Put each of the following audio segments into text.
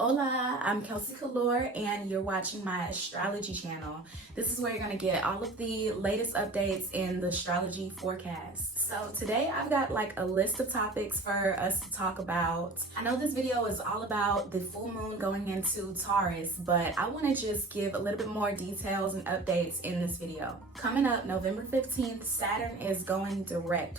Hola, I'm Kelsey Kalor and you're watching my astrology channel. This is where you're going to get all of the latest updates in the astrology forecast. So today I've got like a list of topics for us to talk about. I know this video is all about the full moon going into Taurus, but I want to just give a little bit more details and updates in this video. Coming up November 15th, Saturn is going direct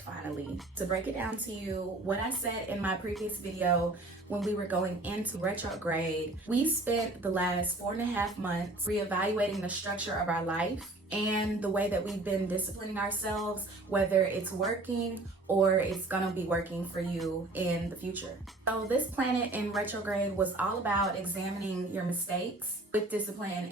finally. To break it down to you, what I said in my previous video when we were going into retrograde, we spent the last 4.5 months reevaluating the structure of our life and the way that we've been disciplining ourselves, whether it's working or it's gonna be working for you in the future. So this planet in retrograde was all about examining your mistakes with discipline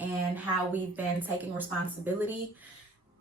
and how we've been taking responsibility,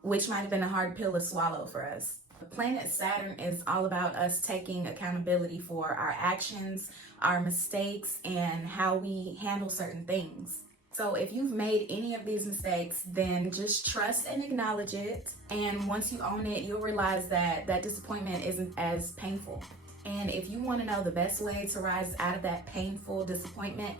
which might have been a hard pill to swallow for us. The planet Saturn is all about us taking accountability for our actions, our mistakes, and how we handle certain things. So if you've made any of these mistakes, then just trust and acknowledge it. And once you own it, you'll realize that that disappointment isn't as painful. And if you want to know the best way to rise out of that painful disappointment,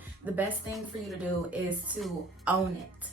the best thing for you to do is to own it.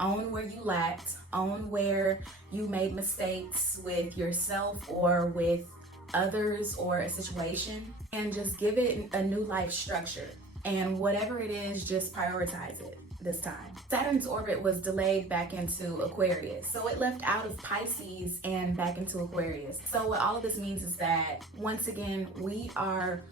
Own where you lacked, own where you made mistakes with yourself or with others or a situation, and just give it a new life structure. And whatever it is, just prioritize it this time. Saturn's orbit was delayed back into Aquarius, so it left out of Pisces and back into Aquarius. So what all of this means is that once again, we are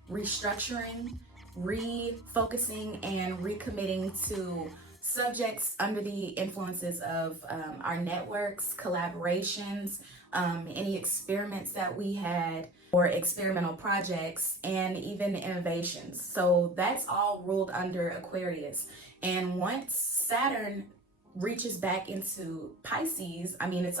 restructuring, refocusing, and recommitting to subjects under the influences of our networks, collaborations, any experiments that we had, or experimental projects, and even innovations. So that's all ruled under Aquarius. And once Saturn reaches back into Pisces, I mean, it's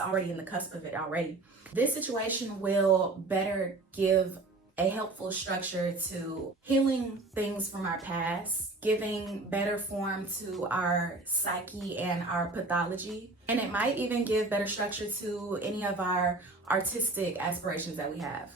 already in the cusp of it already, this situation will better give a helpful structure to healing things from our past, giving better form to our psyche and our pathology. And it might even give better structure to any of our artistic aspirations that we have.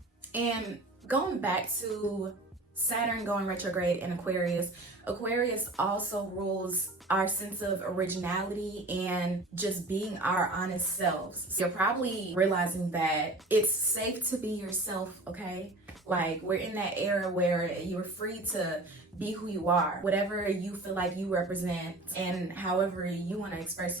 And going back to Saturn going retrograde in Aquarius, Aquarius also rules our sense of originality and just being our honest selves. So you're probably realizing that it's safe to be yourself, okay? Like, we're in that era where you're free to be who you are, whatever you feel like you represent and however you want to express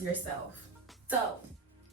yourself. So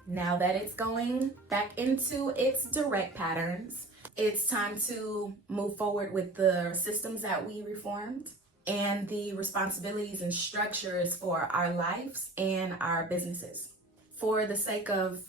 now that it's going back into its direct patterns, it's time to move forward with the systems that we reformed and the responsibilities and structures for our lives and our businesses. For the sake of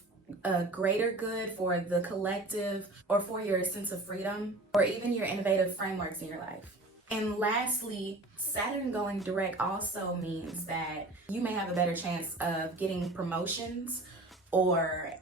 a greater good, for the collective, or for your sense of freedom, or even your innovative frameworks in your life. And lastly, Saturn going direct also means that you may have a better chance of getting promotions or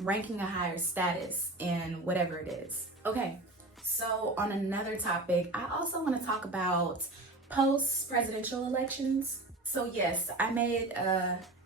ranking a higher status in whatever it is. Okay, so on another topic, I also want to talk about post-presidential elections. So yes, I made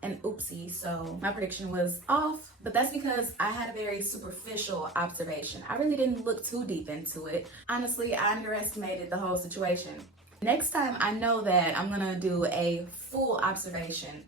an oopsie, so my prediction was off, but that's because I had a very superficial observation. I really didn't look too deep into it. Honestly, I underestimated the whole situation. Next time, I know that I'm gonna do a full observation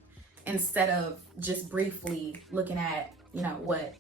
instead of just briefly looking at, what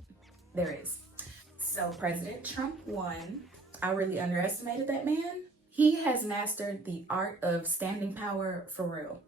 there is. So President Trump won. I really underestimated that man. He has mastered the art of standing power for real.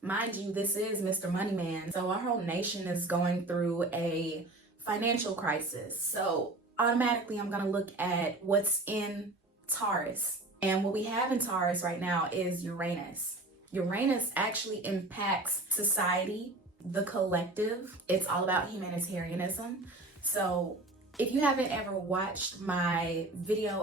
Mind you, this is Mr. Moneyman, so our whole nation is going through a financial crisis. So automatically I'm gonna look at what's in Taurus. And what we have in Taurus right now is Uranus. Uranus actually impacts society, the collective. It's all about humanitarianism. So if you haven't ever watched my video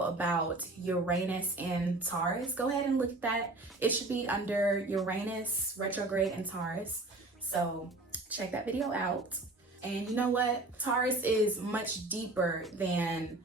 about Uranus in Taurus, go ahead and look at that. It should be under Uranus retrograde in Taurus. So check that video out. And you know what? Taurus is much deeper than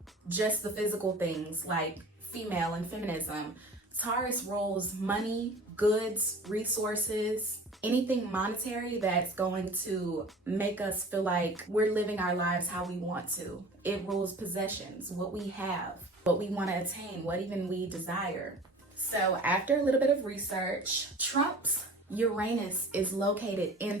just the physical things like female and feminism. Taurus rules money, goods, resources, anything monetary that's going to make us feel like we're living our lives how we want to. It rules possessions, what we have, what we want to attain, what even we desire. So after a little bit of research, Trump's Uranus is located in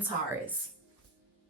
Taurus.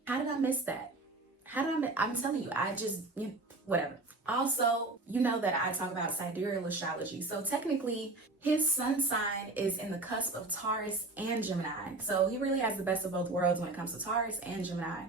How did I miss that? I'm telling you, whatever. Also, you know that I talk about sidereal astrology. So technically, his sun sign is in the cusp of Taurus and Gemini. So he really has the best of both worlds when it comes to Taurus and Gemini.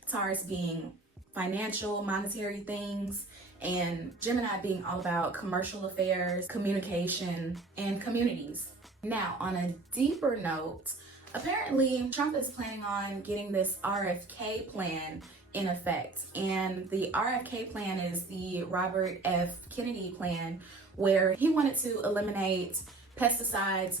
Taurus being financial, monetary things, and Gemini being all about commercial affairs, communication, and communities. Now, on a deeper note, apparently Trump is planning on getting this RFK plan in effect. And the RFK plan is the Robert F. Kennedy plan, where he wanted to eliminate pesticides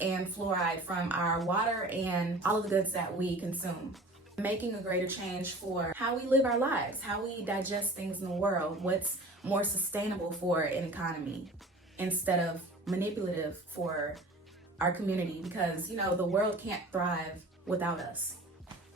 and fluoride from our water and all of the goods that we consume, making a greater change for how we live our lives, how we digest things in the world, what's more sustainable for an economy instead of manipulative for our community, because the world can't thrive without us.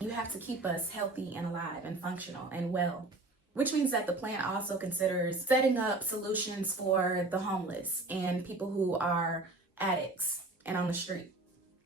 You have to keep us healthy and alive and functional and well, which means that the plan also considers setting up solutions for the homeless and people who are addicts and on the street.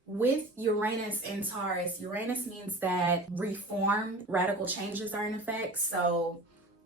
With Uranus in Taurus, Uranus means that reform, radical changes are in effect. So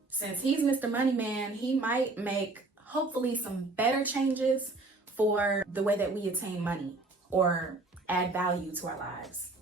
since he's Mr. Money Man, he might make hopefully some better changes for the way that we attain money or add value to our lives.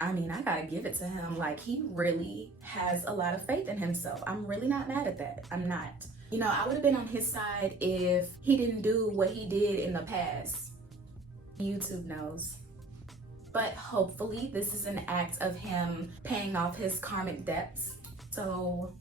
I mean, I gotta give it to him. Like, he really has a lot of faith in himself. I'm really not mad at that. I'm not. I would have been on his side if he didn't do what he did in the past. YouTube knows. But hopefully this is an act of him paying off his karmic debts. So,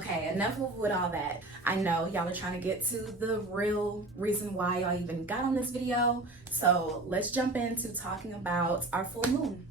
okay, enough with all that. I know y'all are trying to get to the real reason why y'all even got on this video. So let's jump into talking about our full moon.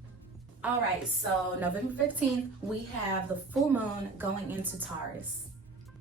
All right, so November 15th, we have the full moon going into Taurus.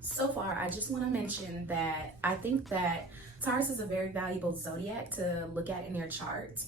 So far, I just want to mention that I think that Taurus is a very valuable zodiac to look at in your chart,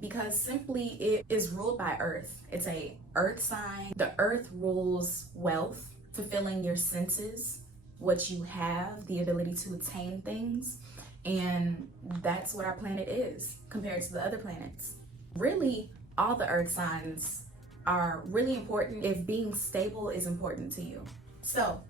because simply it is ruled by Earth. It's a Earth sign. The Earth rules wealth, fulfilling your senses, what you have, the ability to attain things. And that's what our planet is compared to the other planets. Really, all the Earth signs are really important if being stable is important to you. So,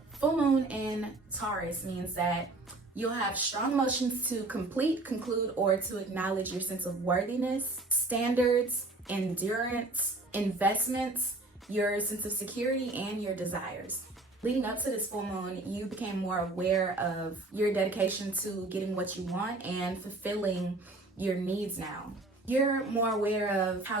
full moon in Taurus means that you'll have strong emotions to complete, conclude, or to acknowledge your sense of worthiness, standards, endurance, investments, your sense of security, and your desires. Leading up to this full moon, you became more aware of your dedication to getting what you want and fulfilling your needs now. You're more aware of how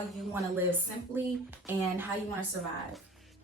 you want to live simply and how you want to survive.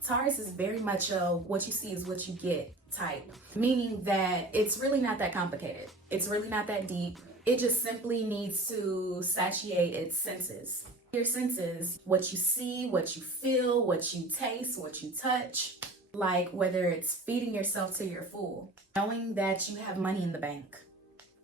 Taurus is very much a what you see is what you get type, meaning that it's really not that complicated. It's really not that deep. It just simply needs to satiate its senses. Your senses, what you see, what you feel, what you taste, what you touch, like whether it's feeding yourself till you're full, knowing that you have money in the bank,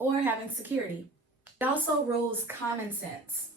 or having security. It also rules common sense.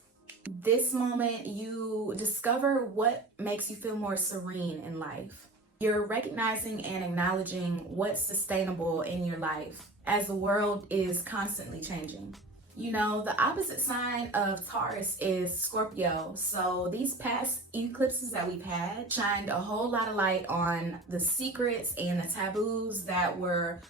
This moment, you discover what makes you feel more serene in life. You're recognizing and acknowledging what's sustainable in your life as the world is constantly changing. The opposite sign of Taurus is Scorpio. So these past eclipses that we've had shined a whole lot of light on the secrets and the taboos that were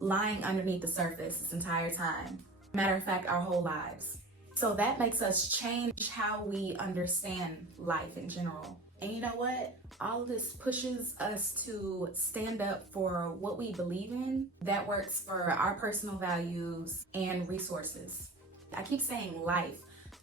lying underneath the surface this entire time. Matter of fact, our whole lives. So that makes us change how we understand life in general. And you know what? All of this pushes us to stand up for what we believe in that works for our personal values and resources. I keep saying life.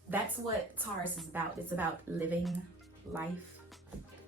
That's what Taurus is about. It's about living life.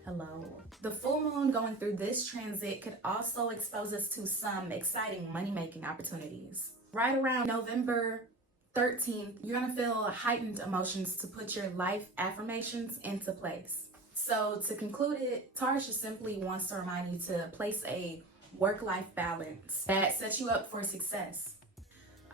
Hello. The full moon going through this transit could also expose us to some exciting money-making opportunities. Right around November 13th, you're gonna feel heightened emotions to put your life affirmations into place. So to conclude it, Taurus just simply wants to remind you to place a work-life balance that sets you up for success.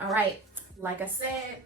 All right, like I said,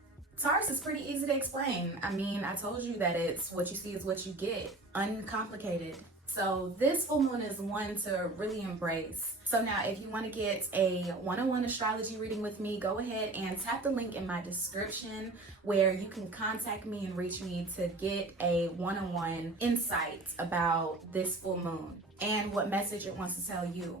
Taurus is pretty easy to explain. I mean, I told you that it's what you see is what you get. Uncomplicated. So this full moon is one to really embrace. So now if you want to get a one-on-one astrology reading with me, go ahead and tap the link in my description where you can contact me and reach me to get a one-on-one insight about this full moon and what message it wants to tell you.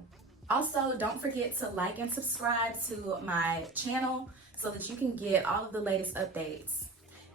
Also, don't forget to like and subscribe to my channel so that you can get all of the latest updates.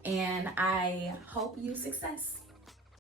And I hope you success.